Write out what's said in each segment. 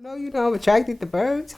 No, you know I'm attracted to birds.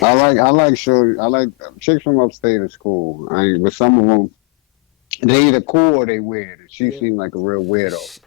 I like chicks from upstate is cool. But some of them, they either cool or they weird. She Yeah. seemed like a real weirdo.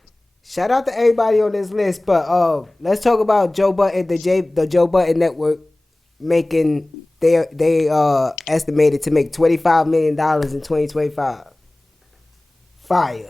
Shout out to everybody on this list, but let's talk about Joe Budden, the Joe Budden Network making they estimated to make $25 million in 2025. Fire.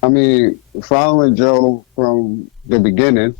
I mean, following Joe from the beginning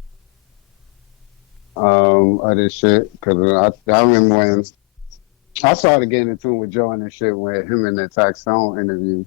of this shit, because I remember when I started getting in tune with Joe and this shit with him in the Tax Stone interview.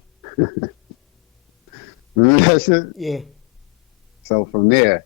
Remember that shit? Yeah. So from there,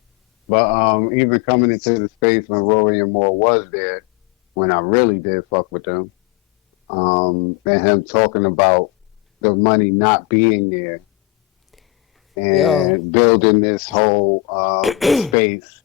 but even coming into the space when Rory and Moore was there, when I really did fuck with them, and him talking about the money not being there Yo. and building this whole space,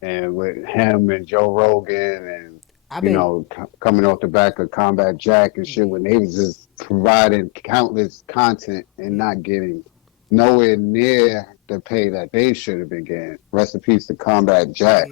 and with him and Joe Rogan and I've been coming off the back of Combat Jack and shit when they was just providing countless content and not getting nowhere near the pay that they should have been getting. Rest in peace to Combat Jack.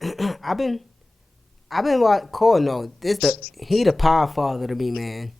yeah. I've been watching Cole. No, he the power father to me, man.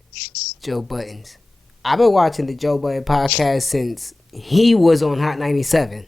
Joe Buttons. I've been watching the Joe Budden podcast since he was on Hot 97.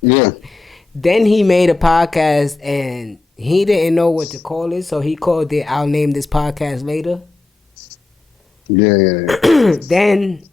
Yeah. Then he made a podcast and he didn't know what to call it, so he called it "I'll name this podcast later." Yeah. Then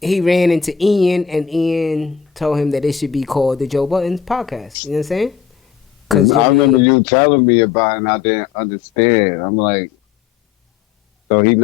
he ran into Ian, and Ian told him that it should be called the Joe Budden Podcast. You know what I'm saying? I remember you telling me about it and I didn't understand. I'm like, so he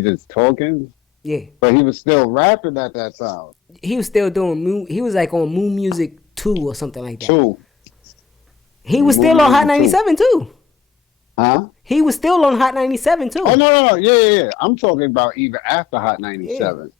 just talking? Yeah. But he was still rapping at that time. He was still doing he was like on Moon Music 2 or something like that. Two. He was still on Hot 97 too. Huh? He was still on Hot 97 too. Oh no. Yeah. I'm talking about even after Hot 97.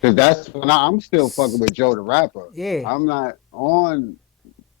Because that's when I'm still fucking with Joe the rapper. Yeah. I'm not on.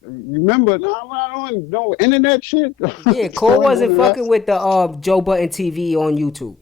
Remember, no, I'm not on no internet shit. Yeah, Cole wasn't fucking with the Joe Budden TV on YouTube.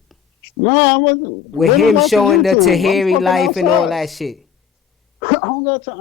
No, I wasn't. With him showing the Tahiri life and all that shit. I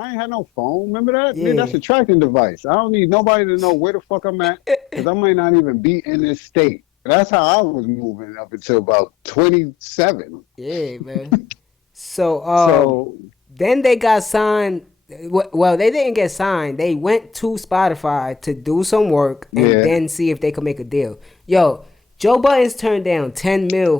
ain't had no phone. Remember that? Yeah. That's a tracking device. I don't need nobody to know where the fuck I'm at because I might not even be in this state. That's how I was moving up until about 27. Yeah, man. So then they got signed. Well, they didn't get signed. They went to Spotify to do some work and then see if they could make a deal. Yo, Joe Budden's turned down $10 million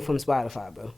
from Spotify, bro.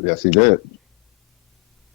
Yes, he did.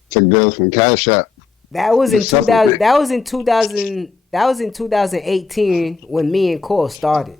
Took deals from Cash App. That was in 2000. That was in 2000. That was in 2018 when me and Cole started.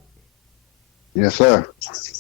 Yes, sir.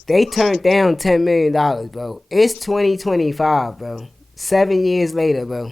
They turned down $10 million, bro. It's 2025, bro. 7 years later, bro.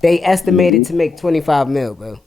They estimated to make 25 mil, bro.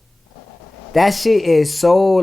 That shit is so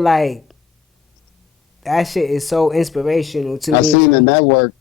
that shit is so inspirational to me. I seen the network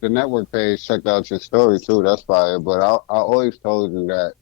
page. Checked out your story too. That's fire. But I always told you that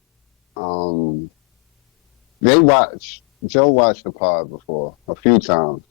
Joe watched the pod before a few times.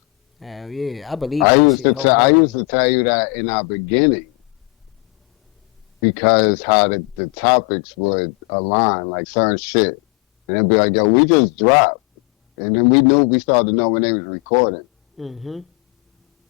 Hell yeah, I believe. I used to tell you that in our beginning because how the topics would align, like certain shit, and it'd be like, yo, we just dropped, and then we started to know when they was recording. Mm-hmm.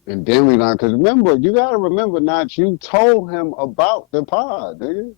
And then we learned, because you got to remember, Notch, you told him about the pod, nigga.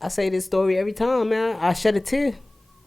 I say this story every time, man. I shed a tear.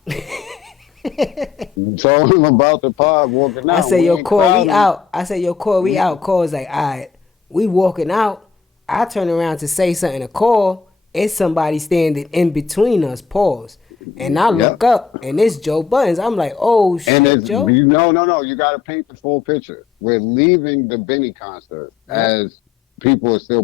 You told him about the pod walking out. I say, yo, Cole, we out. I say, yo, Cole, we out. Cole's like, all right, we walking out. I turn around to say something to Cole. It's somebody standing in between us, pause. And I look up, and it's Joe Budden. I'm like, oh, shit, and it's, Joe. No. You got to paint the full picture. We're leaving the Benny concert as people are still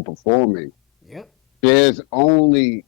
performing. Yep. There's only...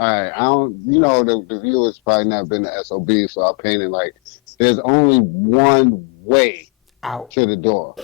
All right, the viewers probably not been to SOB, so I painted like there's only one way out to the door.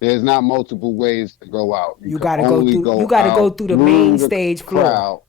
There's not multiple ways to go out. You gotta go through. You gotta go through the main stage floor.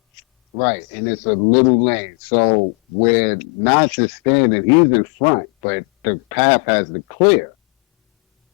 Right, and it's a little lane. So where Notch is standing, he's in front, but the path has to clear.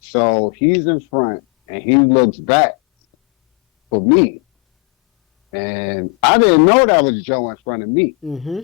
So he's in front, and he looks back for me. And I didn't know that was Joe in front of me. Mm-hmm.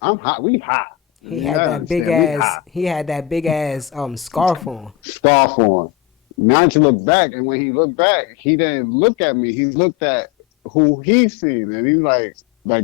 I'm hot. We hot. He had that big ass. He had that big ass scarf on. Scarf on. Now to look back, and when he looked back, he didn't look at me. He looked at who he seen, and he like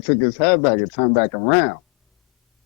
took his head back and turned back around.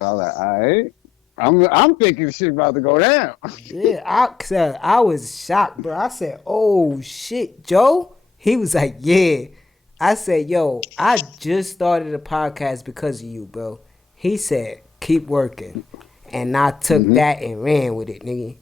So I was like, all right. I'm thinking shit about to go down. Yeah, I was shocked, bro. I said, "Oh shit, Joe." He was like, "Yeah." I said, "Yo, I just started a podcast because of you, bro." He said, "Keep working," and I took that and ran with it, nigga.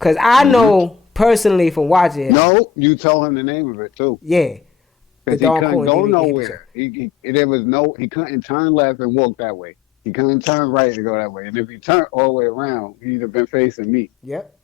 Cause I know personally from watching it. No, you told him the name of it too. Yeah. Because he couldn't go nowhere. He couldn't turn left and walk that way. He couldn't turn right and go that way. And if he turned all the way around, he'd have been facing me. Yep.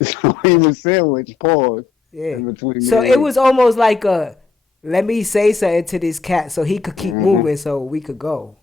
So he was sandwiched, paused. Yeah. In between so it was almost like let me say something to this cat so he could keep moving so we could go.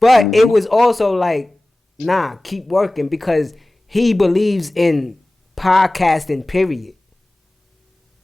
But it was also like, nah, keep working because he believes in podcasting, period.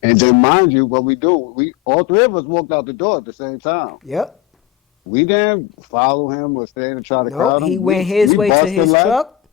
And then mind you, what we do, we all three of us walked out the door at the same time. Yep. We didn't follow him or stand and try to crowd him. He went his way to his truck.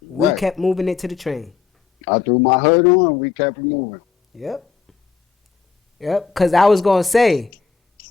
We kept moving it to the train. I threw my hood on. We kept it moving. Yep. Because I was going to say,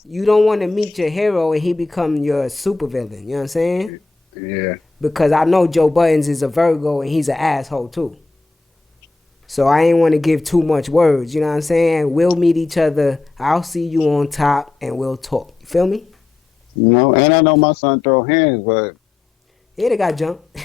you don't want to meet your hero and he become your supervillain. You know what I'm saying? Yeah. Because I know Joe Buttons is a Virgo and he's an asshole too. So I ain't want to give too much words. You know what I'm saying? We'll meet each other. I'll see you on top and we'll talk. You feel me? You know, and I know my son throw hands, but he'd have got jumped.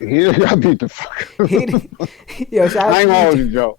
He got beat the fuck up. Yo, shout out I ain't gonna hold you, Joe.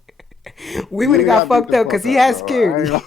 We would have got fucked up because he had security.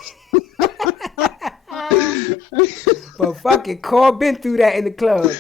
But fucking Cole been through that in the club.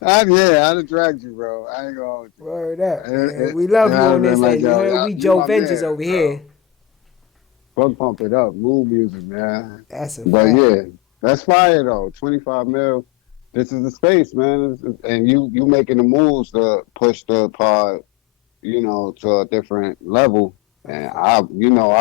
I'd have dragged you, bro. I ain't gonna hold you. Word up. We love you on this end. You heard we Joe Ventures over here. Fuck pump it up. Mood music, man. That's a But fact. yeah, that's fire though. 25 mil. This is the space, man. And you making the moves to push the pod, to a different level. And I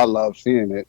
love seeing it.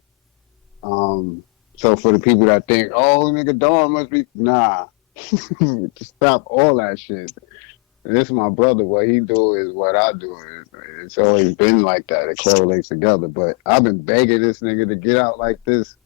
So for the people that think, oh, nigga, Dawn must be, nah. Stop all that shit. This is my brother. What he do is what I do. It's always been like that. It correlates together. But I've been begging this nigga to get out like this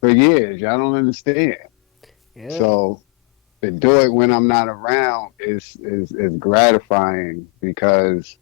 for years. Y'all don't understand. Yeah. So to do it when I'm not around is gratifying because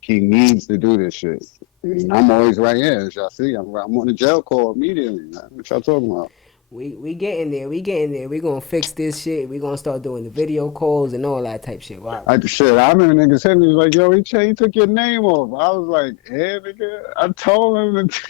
he needs to do this shit. And I'm always right here. As y'all see, I'm on the jail call immediately. What y'all talking about? We getting there. We gonna fix this shit. We gonna start doing the video calls and all that type shit. Wow. I remember niggas saying, he was like, yo, he took your name off. I was like, yeah, nigga. I told him what's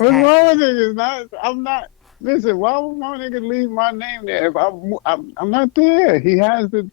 wrong with niggas? I'm not. Listen, why would my nigga leave my name there if I'm not there? He has the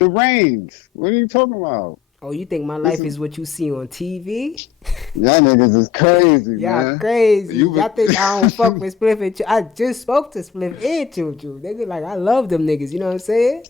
reins. What are you talking about? Oh, you think my life is what you see on TV? Y'all niggas is crazy, man. Y'all crazy. Y'all think I don't fuck with Spliff and I just spoke to Spliff and Choo Choo. They be like, I love them niggas. You know what I'm saying?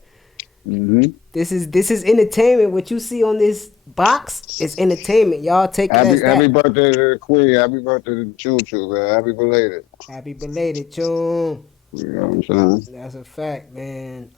Mm-hmm. This is entertainment. What you see on this box is entertainment. Y'all take it as that. Happy birthday to the queen. Happy birthday to Choo Choo, man. Happy belated. Happy belated, Choo. You know what I'm saying? That's a fact, man.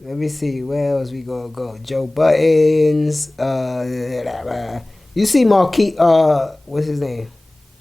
Let me see. Where else we gonna go? Joe Buttons. You see Marquis, what's his name?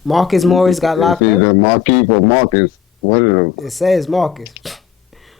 Marcus Morris got locked up. It's either Marquis or Marcus. What is it? It says Marcus.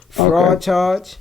Fraud charge.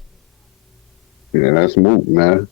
Yeah, that's Mook, man.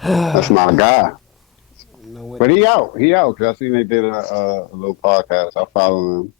That's my guy. But he out. Because I seen they did a little podcast. I follow him.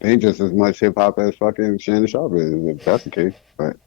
They ain't just as much hip hop as fucking Shannon Sharp is, if that's the case. But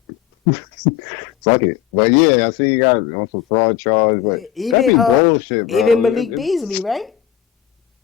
fuck it. But yeah, I see you got on some fraud charge. But that'd be bullshit, bro. Even Malik Beasley, right?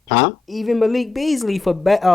Huh? Even Malik Beasley for betting.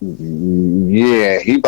Yeah, he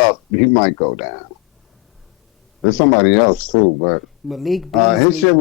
might go down. There's somebody else too, but Malik Beasley. His shit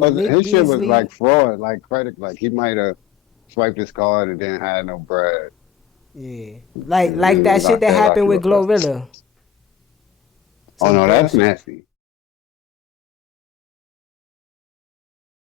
was like fraud, like credit, like he might have swiped his card and then had no bread. Yeah, like that shit that happened with Glorilla. Oh no, that's nasty.